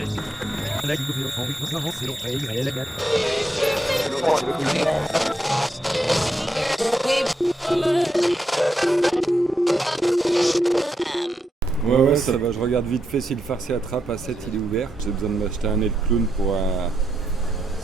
Ouais, ça va, je regarde vite fait si le farci attrape à 7 il est ouvert. J'ai besoin de m'acheter un nez de clown pour un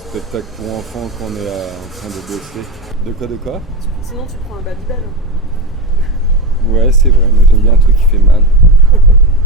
spectacle pour enfants qu'on est en train de bosser. De quoi? Sinon, tu prends un Babybel. Ouais, c'est vrai, mais j'aime bien un truc qui fait mal.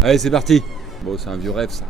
Allez, c'est parti! Bon, c'est un vieux rêve ça.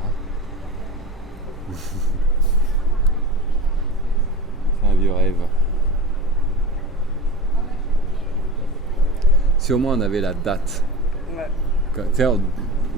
C'est un vieux rêve. Si au moins on avait la date. Ouais.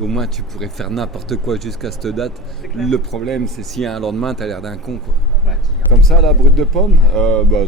Au moins tu pourrais faire n'importe quoi jusqu'à cette date. Le problème c'est s'il y a un lendemain, t'as l'air d'un con quoi. Ouais. Comme ça, la brute de pomme,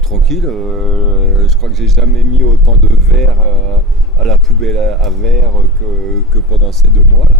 tranquille. Je crois que j'ai jamais mis autant de verre à la poubelle à verre que pendant ces 2 mois là.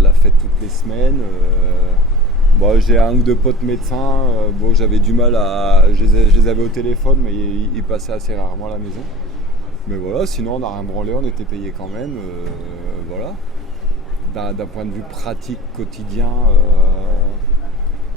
La fête toutes les semaines. J'ai un ou deux potes médecins. J'avais du mal à. Je les avais au téléphone, mais ils passaient assez rarement à la maison. Mais voilà, sinon on n'a rien branlé, on était payé quand même. Voilà. D'un point de vue pratique quotidien,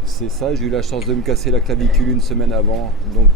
c'est ça. J'ai eu la chance de me casser la clavicule une semaine avant. Donc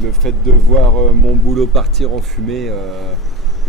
le fait de voir mon boulot partir en fumée,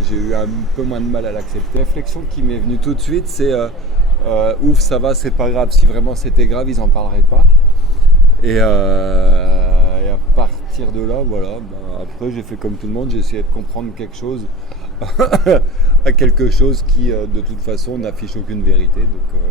j'ai eu un peu moins de mal à l'accepter. La réflexion qui m'est venue tout de suite, c'est ouf, ça va, c'est pas grave. Si vraiment c'était grave, ils en parleraient pas. Et à partir de là, voilà. Après, j'ai fait comme tout le monde, j'ai essayé de comprendre quelque chose à quelque chose qui, de toute façon, n'affiche aucune vérité. Donc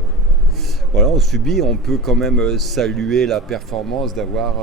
voilà, on subit. On peut quand même saluer la performance d'avoir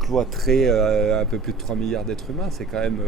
cloîtré un peu plus de 3 milliards d'êtres humains. C'est quand même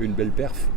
une belle perf.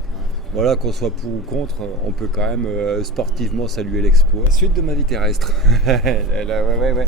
Voilà, qu'on soit pour ou contre, on peut quand même sportivement saluer l'exploit. La suite de ma vie terrestre. Ouais.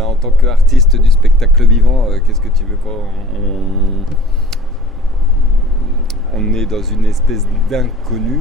En tant qu'artiste du spectacle vivant, qu'est-ce que tu veux quoi on est dans une espèce d'inconnu.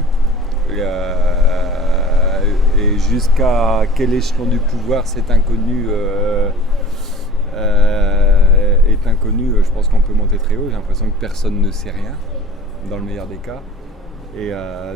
Et jusqu'à quel échelon du pouvoir cet inconnu est inconnu, je pense qu'on peut monter très haut. J'ai l'impression que personne ne sait rien, dans le meilleur des cas. Et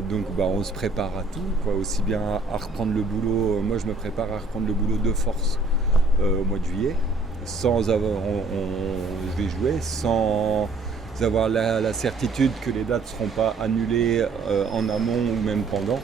donc on se prépare à tout, quoi. Aussi bien à reprendre le boulot. Moi je me prépare à reprendre le boulot de force au mois de juillet, sans avoir, je vais jouer, sans avoir la certitude que les dates ne seront pas annulées en amont ou même pendant,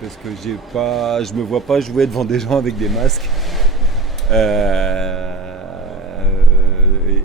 parce que je me vois pas jouer devant des gens avec des masques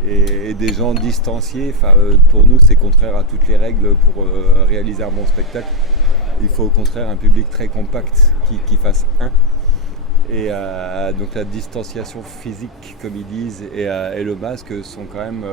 et des gens distanciés. Pour nous c'est contraire à toutes les règles pour réaliser un bon spectacle. Il faut au contraire un public très compact qui fasse un. Et donc la distanciation physique, comme ils disent, et le masque sont quand même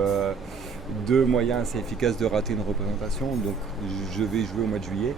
2 moyens assez efficaces de rater une représentation. Donc je vais jouer au mois de juillet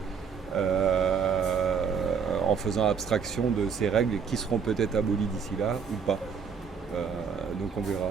en faisant abstraction de ces règles qui seront peut-être abolies d'ici là ou pas. Donc on verra.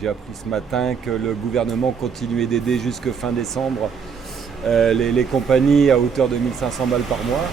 J'ai appris ce matin que le gouvernement continuait d'aider jusque fin décembre les compagnies à hauteur de 1500 balles par mois.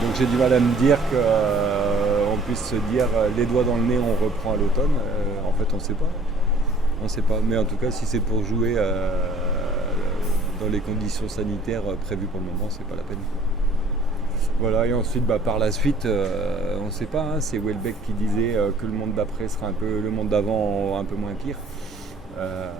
Donc j'ai du mal à me dire qu'on puisse se dire les doigts dans le nez, on reprend à l'automne. En fait, on ne sait pas. Mais en tout cas, si c'est pour jouer dans les conditions sanitaires prévues pour le moment, c'est pas la peine. Voilà, et ensuite, par la suite, on ne sait pas. Hein, c'est Houellebecq qui disait que le monde d'après sera un peu le monde d'avant, un peu moins pire. T'as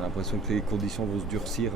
l'impression que les conditions vont se durcir.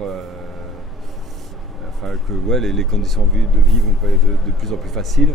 Les conditions de vie vont pas être de plus en plus faciles.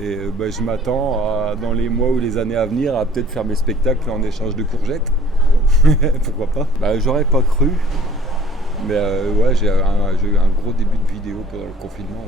Et je m'attends dans les mois ou les années à venir à peut-être faire mes spectacles en échange de courgettes. Pourquoi pas? J'aurais pas cru. Mais j'ai eu un gros début de vidéo pendant le confinement.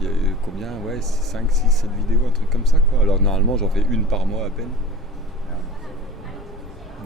Il y a combien? 5, 6, 7 vidéos, un truc comme ça quoi. Alors normalement j'en fais une par mois à peine.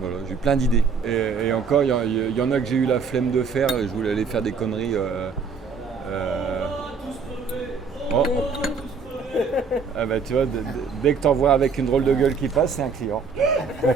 Voilà, j'ai plein d'idées. Et encore, il y en a que j'ai eu la flemme de faire. Je voulais aller faire des conneries. Tu vois, dès que t'en vois avec une drôle de gueule qui passe, c'est un client. Le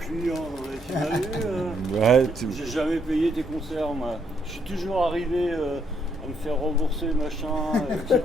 client, tu m'as vu j'ai jamais payé tes concerts, moi. Je suis toujours arrivé à me faire rembourser, machin, etc.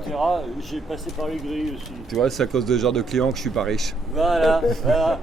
J'ai passé par les grilles aussi. Tu vois, c'est à cause de ce genre de client que je suis pas riche. Voilà.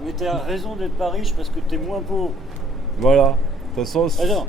Mais t'as raison d'être pas riche parce que t'es moins pauvre. Voilà. De toute façon, Attends.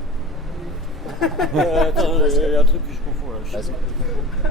Attends, il y a un truc que je confonds là. Je sais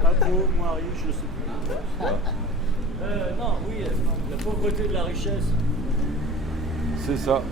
pas pauvre, moins riche, je sais plus. Non, oui, la pauvreté de la richesse. c'est ça.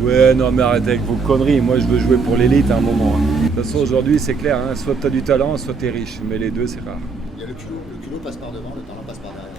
Ouais, non, mais arrêtez avec vos conneries. Moi, je veux jouer pour l'élite à un moment. De toute façon, aujourd'hui, c'est clair. Soit tu as du talent, soit tu es riche. Mais les deux, c'est rare. Il y a le culot passe par devant, le talent passe par derrière.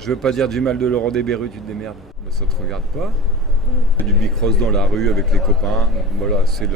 Je veux pas dire du mal de Laurent Desberru, tu te démerdes. Mais ça te regarde pas. Il y a du bicross dans la rue avec les copains. Voilà, c'est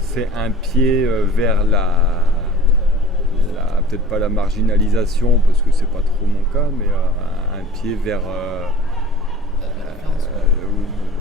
c'est un pied vers peut-être pas la marginalisation, parce que c'est pas trop mon cas, mais un pied vers...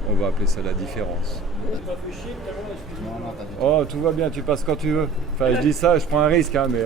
on va appeler ça la différence. Non, non, pas du tout. Oh, tout va bien, tu passes quand tu veux. Enfin, je dis ça, je prends un risque, hein, mais...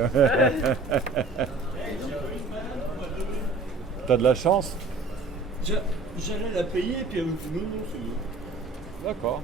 T'as de la chance. J'allais la payer, puis elle me dit non, c'est bon. D'accord.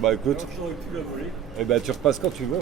Bah écoute, Alors que j'aurais pu la voler. eh ben, tu repasses quand tu veux.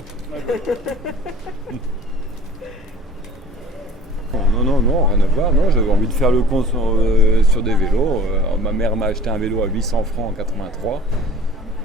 Non, rien à voir. Non, j'avais envie de faire le con sur des vélos. Ma mère m'a acheté un vélo à 800 francs en 83.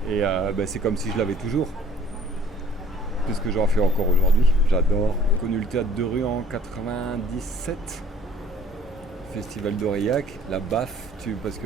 Et c'est comme si je l'avais toujours. Puisque j'en fais encore aujourd'hui. J'adore. J'ai connu le théâtre de rue en 97. Festival d'Aurillac, la BAF, parce que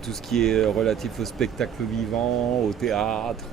tout ce qui est relatif au spectacle vivant, au théâtre.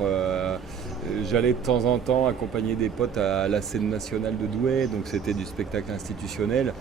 J'allais de temps en temps accompagner des potes à la scène nationale de Douai, donc c'était du spectacle institutionnel.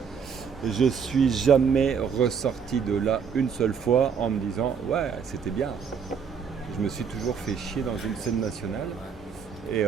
Je suis jamais ressorti de là une seule fois en me disant « ouais, c'était bien ». Je me suis toujours fait chier dans une scène nationale. Et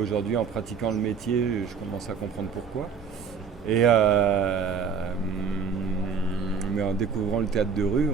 aujourd'hui, en pratiquant le métier, je commence à comprendre pourquoi. Et mais en découvrant le théâtre de rue,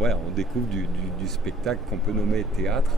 on découvre du spectacle qu'on peut nommer théâtre,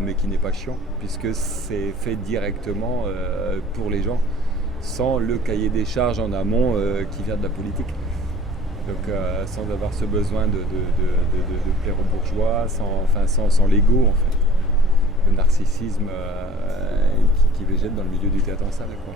mais qui n'est pas chiant, puisque c'est fait directement pour les gens, sans le cahier des charges en amont qui vient de la politique. Donc sans avoir ce besoin de plaire aux bourgeois, sans l'ego en fait. Le narcissisme qui végète dans le milieu du théâtre en salle, quoi.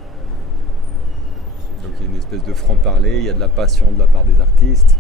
Donc il y a une espèce de franc-parler, il y a de la passion de la part des artistes.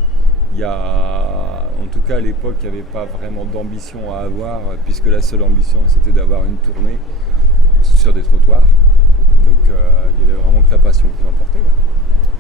Il y a, en tout cas à l'époque, il n'y avait pas vraiment d'ambition à avoir, puisque la seule ambition c'était d'avoir une tournée sur des trottoirs. Donc il y avait vraiment que la passion qui l'emportait. Ouais.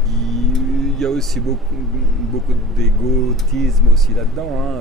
Il y a aussi beaucoup d'égotisme aussi là-dedans. Hein.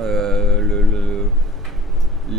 Tu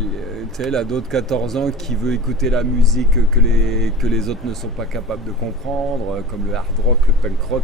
sais, l'ado de 14 ans qui veut écouter la musique que les autres ne sont pas capables de comprendre, comme le hard rock, le punk rock.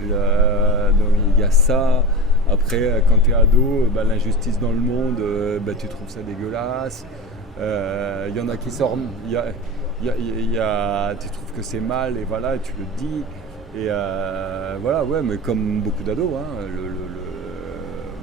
Donc il y a ça. Après, quand tu es ado, l'injustice dans le monde, tu trouves ça dégueulasse. Il y en a qui sortent. Tu trouves que c'est mal et voilà, tu le dis. Et voilà, ouais, mais comme beaucoup d'ados, hein,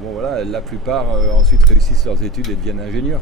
bon, voilà, la plupart ensuite réussissent leurs études et deviennent ingénieurs.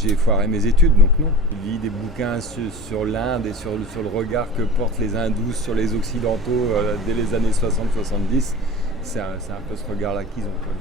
J'ai foiré mes études, donc non. Je lis des bouquins sur l'Inde et sur le regard que portent les hindous sur les occidentaux dès les années 60-70. C'est un peu ce regard-là qu'ils ont, quoi,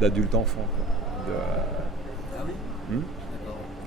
d'adulte enfant. Quoi.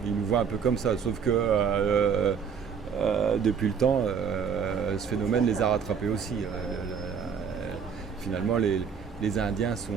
Ils nous voient un peu comme ça, sauf que depuis le temps, ce phénomène les a rattrapés aussi. Finalement, les Indiens sont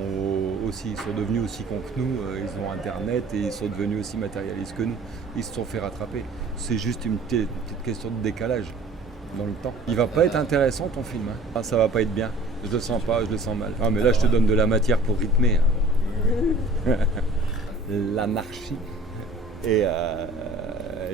devenus aussi cons que nous, ils ont Internet et ils sont devenus aussi matérialistes que nous. Ils se sont fait rattraper. C'est juste une petite question de décalage dans le temps. Il va pas être intéressant ton film, hein. Ça va pas être bien. Je le sens pas, je le sens mal. Ah mais là je te donne de la matière pour rythmer. Hein. L'anarchie. Et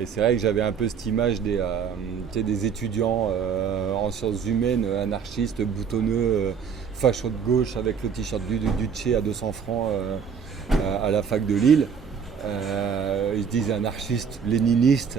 c'est vrai que j'avais un peu cette image des étudiants en sciences humaines, anarchistes, boutonneux, fachos de gauche avec le t-shirt du Tché à 200 francs à la fac de Lille. Ils se disent anarchistes, léninistes,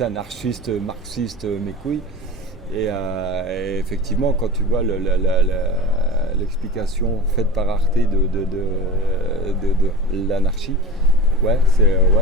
anarchistes, marxistes, mes couilles. Et effectivement, quand tu vois l'explication faite par Arte de l'anarchie, Ouais,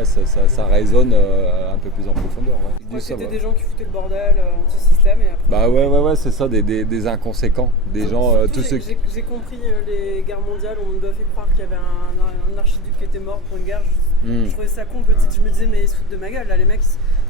ça résonne un peu plus en profondeur. Ouais. Je crois que c'était des gens qui foutaient le bordel anti-système et après... Bah ouais, c'est ça, des inconséquents, des gens, Surtout, tous ceux qui... J'ai compris les guerres mondiales, on nous a fait croire qu'il y avait un archiduc qui était mort pour une guerre. Je trouvais ça con, petite, je me disais mais ils se foutent de ma gueule, là les mecs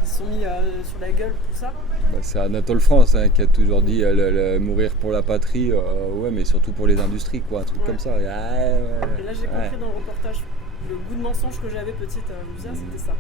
ils se sont mis sur la gueule pour ça. Bah, c'est Anatole France qui a toujours dit mourir pour la patrie, ouais, mais surtout pour les industries, quoi, un truc comme ça. Et là j'ai compris dans le reportage, le goût de mensonge que j'avais petite, je me disais c'était ça.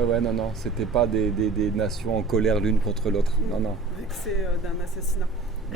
Ouais, non, c'était pas des nations en colère l'une contre l'autre, non. Vexé d'un assassinat.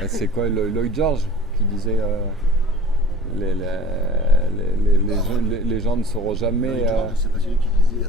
C'est quoi Lloyd George qui disait les gens ne sauront jamais... Lloyd George, c'est pas celui qui disait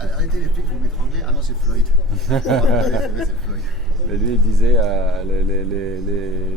arrêtez les flics, vous m'étranglez. Ah non, c'est Floyd. C'est Floyd. Mais lui il disait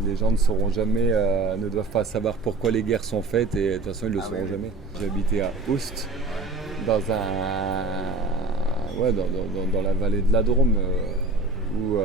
les gens ne sauront jamais, ne doivent pas savoir pourquoi les guerres sont faites et de toute façon ils ne le sauront jamais. J'habitais à Oust, dans la vallée de la Drôme, où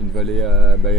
une vallée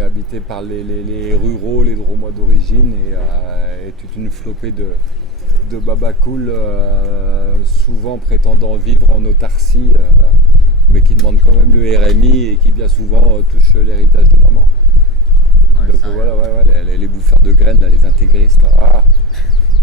habitée par les ruraux, les Dromois d'origine et toute une flopée de babacools, souvent prétendant vivre en autarcie, mais qui demandent quand même le RMI et qui bien souvent touchent l'héritage de maman. Ouais, donc les bouffeurs de graines, là, les intégristes.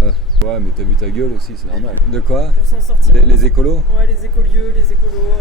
Ouais, mais t'as vu ta gueule aussi, c'est normal. De quoi? Pour s'en sortir. Les écolos? Ouais, les écolieux, les écolos,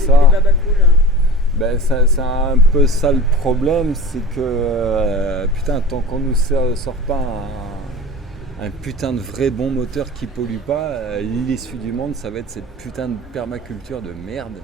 les babacools. Ben, c'est un peu ça le problème, c'est que tant qu'on nous sort pas un putain de vrai bon moteur qui pollue pas, l'issue du monde ça va être cette putain de permaculture de merde.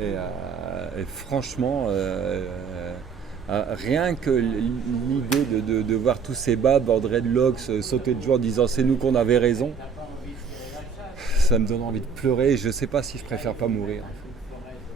Et franchement, rien que l'idée de voir tous ces bas bordés de l'Ox sauter de joie en disant c'est nous qu'on avait raison, ça me donne envie de pleurer et je sais pas si je préfère pas mourir.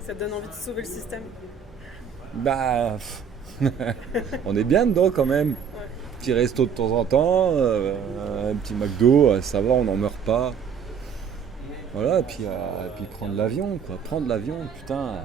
Ça te donne envie de sauver le système? Bah, on est bien dedans quand même. Ouais. Petit resto de temps en temps, un petit McDo, ça va, on n'en meurt pas. Voilà, et puis prendre l'avion, quoi. Prendre l'avion, putain.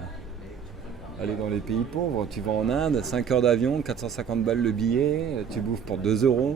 Aller dans les pays pauvres, tu vas en Inde, 5 heures d'avion, 450 balles le billet, tu bouffes pour 2 €.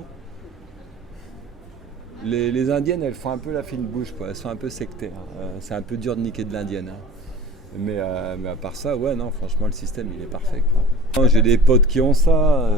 Les Indiennes, elles font un peu la fine bouche, quoi. Elles sont un peu sectaires. C'est un peu dur de niquer de l'Indienne. Mais à part ça, ouais, non, franchement, le système, il est parfait, quoi. J'ai des potes qui ont ça,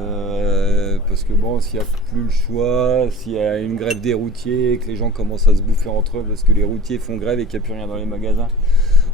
parce que bon, s'il n'y a plus le choix, s'il y a une grève des routiers, que les gens commencent à se bouffer entre eux parce que les routiers font grève et qu'il n'y a plus rien dans les magasins,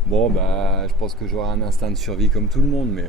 bon, bah, je pense que j'aurai un instinct de survie comme tout le monde, mais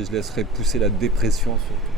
je laisserai pousser la dépression, surtout.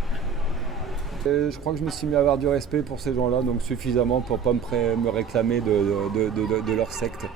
Je crois que je me suis mis à avoir du respect pour ces gens-là, donc suffisamment pour ne pas me réclamer de leur secte.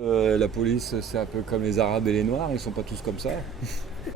La police, c'est un peu comme les Arabes et les Noirs, ils sont pas tous comme ça.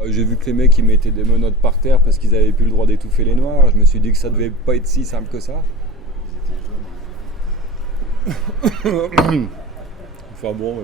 J'ai vu que les mecs ils mettaient des menottes par terre parce qu'ils avaient plus le droit d'étouffer les Noirs. Je me suis dit que ça devait pas être si simple que ça. Enfin bon,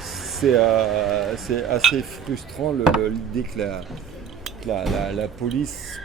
c'est assez frustrant l'idée que la police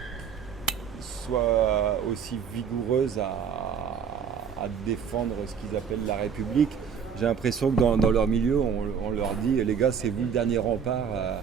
soit aussi vigoureuse à défendre ce qu'ils appellent la République. J'ai l'impression que dans leur milieu, on leur dit « les gars, c'est vous le dernier rempart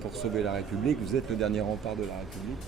pour sauver la République, vous êtes le dernier rempart de la République ».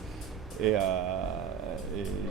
Et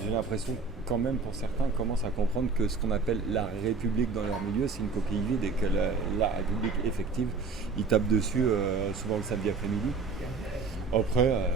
j'ai l'impression quand même pour certains commencent à comprendre que ce qu'on appelle la République dans leur milieu, c'est une coquille vide et que la République effective, ils tapent dessus souvent le samedi après-midi. Après,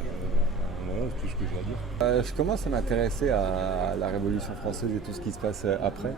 voilà, c'est tout ce que j'ai à dire. Je commence à m'intéresser à la Révolution française et tout ce qui se passe après,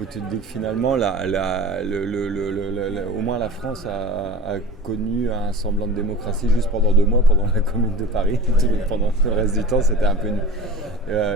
où tu te dis que finalement, au moins la France a connu un semblant de démocratie juste pendant 2 mois, pendant la Commune de Paris. Pendant le reste du temps, c'était un peu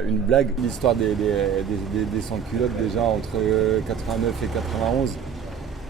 une blague. L'histoire des sans-culottes déjà entre 89 et 91,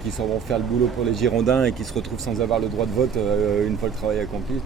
qui s'en vont faire le boulot pour les Girondins et qui se retrouvent sans avoir le droit de vote une fois le travail accompli.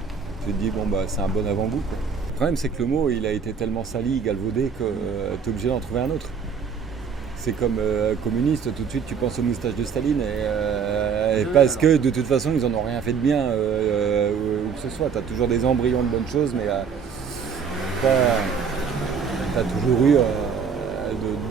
Je te dis, bon, bah, c'est un bon avant-goût, quoi. Le problème, c'est que le mot, il a été tellement sali, galvaudé, que tu es obligé d'en trouver un autre. C'est comme communiste, tout de suite, tu penses aux moustaches de Staline, et parce que, de toute façon, ils n'en ont rien fait de bien, où que ce soit. Tu as toujours des embryons de bonnes choses, mais tu as toujours eu,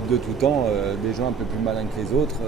de tout temps, des gens un peu plus malins que les autres,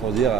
pour dire...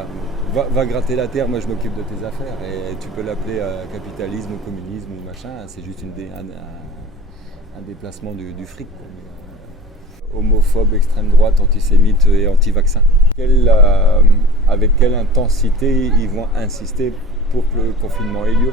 Va gratter la terre, moi je m'occupe de tes affaires. Et tu peux l'appeler capitalisme ou communisme ou machin, c'est juste un déplacement du fric. Quoi. Mais, homophobe, extrême droite, antisémite et anti-vaccin. Avec quelle intensité ils vont insister pour que le confinement ait lieu.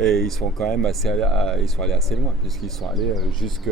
Et ils sont quand même ils sont allés assez loin, puisqu'ils sont allés jusque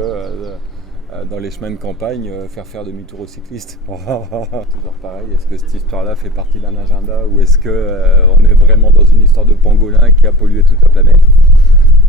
dans les chemins de campagne faire demi-tour aux cyclistes. Toujours pareil, est-ce que cette histoire-là fait partie d'un agenda ou est-ce qu'on est vraiment dans une histoire de pangolin qui a pollué toute la planète?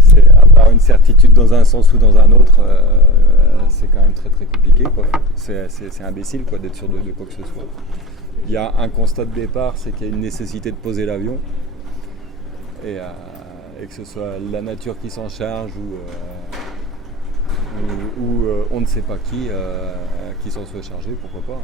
C'est avoir une certitude dans un sens ou dans un autre, c'est quand même très très compliqué, quoi. C'est imbécile, quoi, d'être sûr de quoi que ce soit. Il y a un constat de départ, c'est qu'il y a une nécessité de poser l'avion et que ce soit la nature qui s'en charge ou on ne sait pas qui s'en soit chargé, pourquoi pas.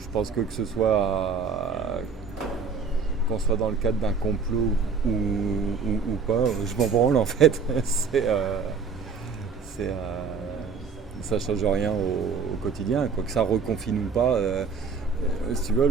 Je pense que ce soit qu'on soit dans le cadre d'un complot ou pas, je m'en branle en fait. Ça change rien au quotidien, quoi, que ça reconfine ou pas. Si tu veux,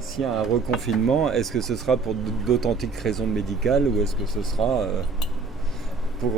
s'il y a un reconfinement, est-ce que ce sera pour d'authentiques raisons médicales ou est-ce que ce sera pour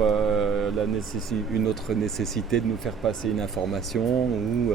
une autre nécessité de nous faire passer une information ou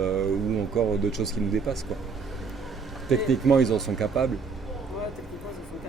encore d'autres choses qui nous dépassent, quoi. Techniquement, ils en sont capables. Ouais, techniquement, ils en sont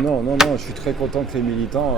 capables. Non, je suis très content que les militants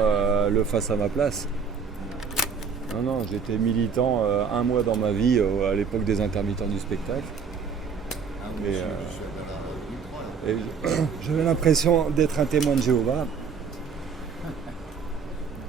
le fassent à ma place. Non, j'étais militant un mois dans ma vie à l'époque des intermittents du spectacle. J'avais l'impression d'être un témoin de Jéhovah.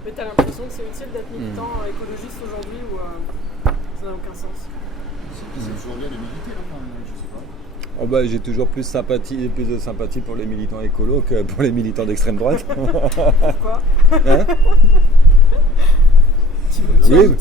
Mais t'as l'impression que c'est utile d'être militant écologiste aujourd'hui ou ça n'a aucun sens? C'est toujours bien de militer, là, quand même, je sais pas. Oh bah, j'ai toujours plus de sympathie pour les militants écolos que pour les militants d'extrême droite. Pourquoi? Hein?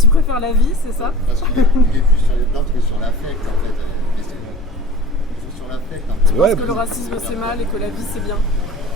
Tu préfères la vie, c'est ça? Parce qu'il est plus sur les plantes que sur l'affect, en fait. Sur l'affect, un peu. Je pense que le racisme c'est mal et que la vie c'est bien.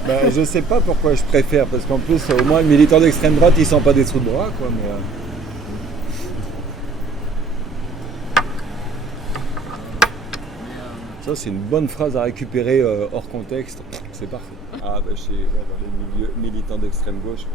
Bah, je sais pas pourquoi je préfère, parce qu'en plus, au moins, le militant d'extrême droite, il sent pas des trous de bras, quoi. Mais, ça, c'est une bonne phrase à récupérer hors contexte. C'est parfait. Ah, bah, dans les milieux militants d'extrême gauche,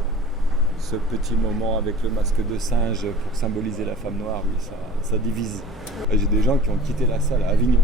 ce petit moment avec le masque de singe pour symboliser la femme noire, oui, ça divise. J'ai des gens qui ont quitté la salle à Avignon,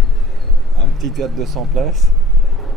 un petit théâtre de 100 places,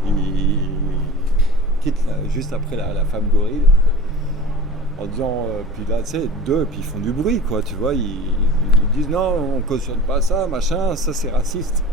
ils quittent juste après la femme gorille, en disant, puis là, tu sais, puis ils font du bruit, quoi, tu vois, ils disent non, on cautionne pas ça, machin, ça c'est raciste.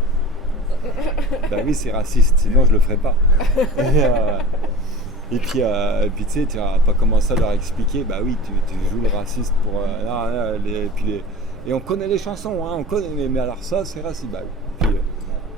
Ben oui, c'est raciste, sinon je le ferais pas. Et puis tu sais, tu vas pas commencer à leur expliquer, bah oui, tu joues le raciste pour... et on connaît les chansons, hein, on connaît, mais alors ça, c'est raciste. Bah oui.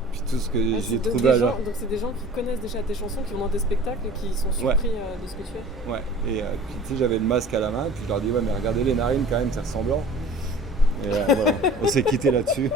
Puis tout ce que j'ai trouvé alors... Donc c'est des gens qui connaissent déjà tes chansons, qui vont dans tes spectacles et qui sont surpris de ce que tu fais. Ouais, et puis tu sais, j'avais le masque à la main, puis je leur dis, ouais, mais regardez les narines quand même, c'est ressemblant. Et voilà, on s'est quitté là-dessus.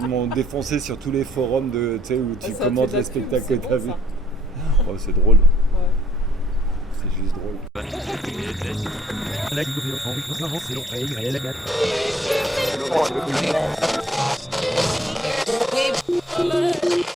Ils m'ont défoncé sur tous les forums où tu commentes les spectacles que tu as vus. Oh, c'est drôle. Ouais. C'est juste drôle.